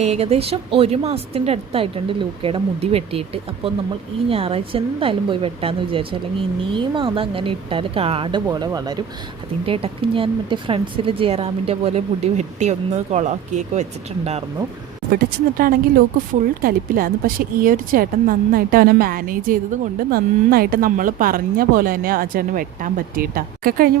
ഏകദേശം ഒരു മാസത്തിൻ്റെ അടുത്തായിട്ടുണ്ട് ലൂക്കയുടെ മുടി വെട്ടിയിട്ട്. അപ്പോൾ നമ്മൾ ഈ ഞായറാഴ്ച എന്തായാലും പോയി വെട്ടാമെന്ന് വിചാരിച്ചു. അല്ലെങ്കിൽ ഇനിയും അതങ്ങനെ ഇട്ടാൽ കാട് പോലെ വളരും. അതിൻ്റെ ഇടയ്ക്ക് ഞാൻ മറ്റേ ഫ്രണ്ട്സിൽ ജയറാമിൻ്റെ പോലെ മുടി വെട്ടി ഒന്ന് കൊളാക്കിയൊക്കെ വെച്ചിട്ടുണ്ടായിരുന്നു. ഇവിടെ ചെന്നിട്ടാണെങ്കിൽ ലോക്ക് ഫുൾ കലിപ്പിലായിരുന്നു. പക്ഷേ ഈ ഒരു ചേട്ടൻ നന്നായിട്ട് അവനെ മാനേജ് ചെയ്തത് കൊണ്ട് നന്നായിട്ട് നമ്മൾ പറഞ്ഞ പോലെ തന്നെ ആ ചേട്ടന് വെട്ടാൻ പറ്റിയിട്ടാണ്. ഒക്കെ കഴിഞ്ഞ്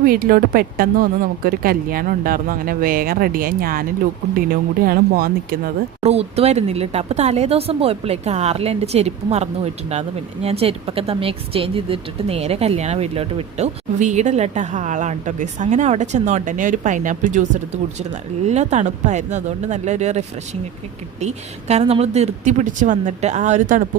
വീട്ടിലോട്ട് പെട്ടെന്ന് വന്ന് നമുക്കൊരു കല്യാണം ഉണ്ടായിരുന്നു. അങ്ങനെ വേഗം റെഡിയായി ഞാനും ലൂക്കും ഡിനോയും കൂടിയാണ് പോകാൻ നിൽക്കുന്നത്. റൂത്ത് വരുന്നില്ല കേട്ടോ. അപ്പോൾ തലേ ദിവസം പോയപ്പോഴേ കാറിൽ എൻ്റെ ചെരുപ്പ് മറന്നു പോയിട്ടുണ്ടായിരുന്നു. പിന്നെ ഞാൻ ചെരുപ്പൊക്കെ തമ്മിൽ എക്സ്ചേഞ്ച് ചെയ്തിട്ടിട്ട് നേരെ കല്യാണ വീട്ടിലോട്ട് വിട്ടു. വീടല്ല കേട്ടോ, ഹാളാണ് കേട്ടോ ഗൈസ്. അങ്ങനെ അവിടെ ചെന്ന ഉടനെ ഒരു പൈനാപ്പിൾ ജ്യൂസ് എടുത്ത് കുടിച്ചിട്ട് നല്ല തണുപ്പായിരുന്നു. അതുകൊണ്ട് നല്ലൊരു റിഫ്രഷിംഗ് ഒക്കെ കിട്ടി. കാരണം നമ്മൾ ധൃതി പിടിച്ച് വന്നിട്ട് ആ ഒരു തണുപ്പ്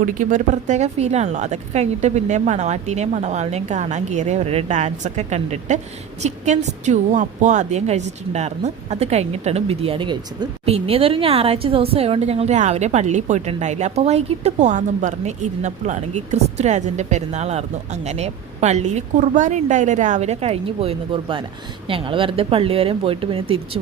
കുടിക്കുമ്പോൾ ഒരു പ്രത്യേക ഫീലാണല്ലോ. അതൊക്കെ കഴിഞ്ഞിട്ട് പിന്നെ മണവാട്ടീനെയും മണവാളിനെയും കാണാൻ കയറി അവരുടെ ഡാൻസൊക്കെ കണ്ടിട്ട് ചിക്കൻ സ്റ്റൂവും അപ്പോൾ ആദ്യം കഴിച്ചിട്ടുണ്ടായിരുന്നു. അത് കഴിഞ്ഞിട്ടാണ് ബിരിയാണി കഴിച്ചത്. പിന്നെ ഇതൊരു ഞായറാഴ്ച ദിവസം ആയതുകൊണ്ട് ഞങ്ങൾ രാവിലെ പള്ളിയിൽ പോയിട്ടുണ്ടായില്ല. അപ്പോൾ വൈകിട്ട് പോകാമെന്നും പറഞ്ഞ് ഇരുന്നപ്പോഴാണെങ്കിൽ ക്രിസ്തുരാജൻ്റെ പെരുന്നാളായിരുന്നു. അങ്ങനെ പള്ളിയിൽ കുർബാന ഉണ്ടായില്ല, രാവിലെ കഴിഞ്ഞു പോയിരുന്നു കുർബാന. ഞങ്ങൾ വെറുതെ പള്ളി വരെയും പോയിട്ട് പിന്നെ തിരിച്ചു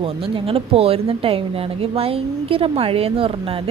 പോന്നു. ഞങ്ങൾ പോരുന്ന ടൈമിലാണെങ്കിൽ ഭയങ്കര മഴയെന്ന് പറഞ്ഞാൽ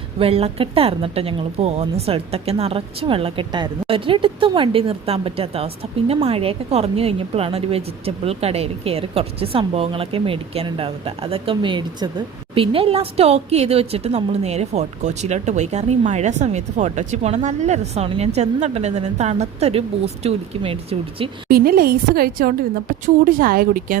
വെള്ളക്കെട്ടായിരുന്നു കേട്ടോ. ഞങ്ങൾ പോകുന്ന സ്ഥലത്തൊക്കെ നിറച്ച് വെള്ളക്കെട്ടായിരുന്നു. ഒരിടത്തും വണ്ടി നിർത്താൻ പറ്റാത്ത അവസ്ഥ. പിന്നെ മഴയൊക്കെ കുറഞ്ഞു കഴിഞ്ഞപ്പോഴാണ് ഒരു വെജിറ്റബിൾ കടയിൽ കയറി കുറച്ച് സംഭവങ്ങളൊക്കെ മേടിക്കാനുണ്ടാവും കേട്ടോ. അതൊക്കെ മേടിച്ചത്. പിന്നെ എല്ലാം സ്റ്റോക്ക് ചെയ്ത് വെച്ചിട്ട് നമ്മൾ നേരെ ഫോർട്ട് കൊച്ചിയിലോട്ട് പോയി. കാരണം ഈ മഴ സമയത്ത് ഫോർട്ട് കൊച്ചി പോകണം നല്ല രസമാണ്. ഞാൻ ചെന്നിട്ടുണ്ടെങ്കിൽ തണുത്തൊരു ബൂസ്റ്റ് കുലിക്ക് മേടിച്ച് കുടിച്ച് പിന്നെ ലേസ് കഴിച്ചുകൊണ്ടിരുന്നപ്പോൾ ചൂട് ചായ കുടിക്കാൻ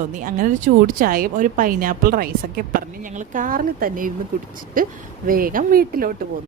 തോന്നി. അങ്ങനെ ഒരു ചൂട് ചായയും ഒരു പൈനാപ്പിൾ റൈസൊക്കെ പറഞ്ഞ് ഞങ്ങൾ കാറിൽ തന്നെ ഇരുന്ന് കുടിച്ചിട്ട് വേഗം വീട്ടിലോട്ട് പോന്നു.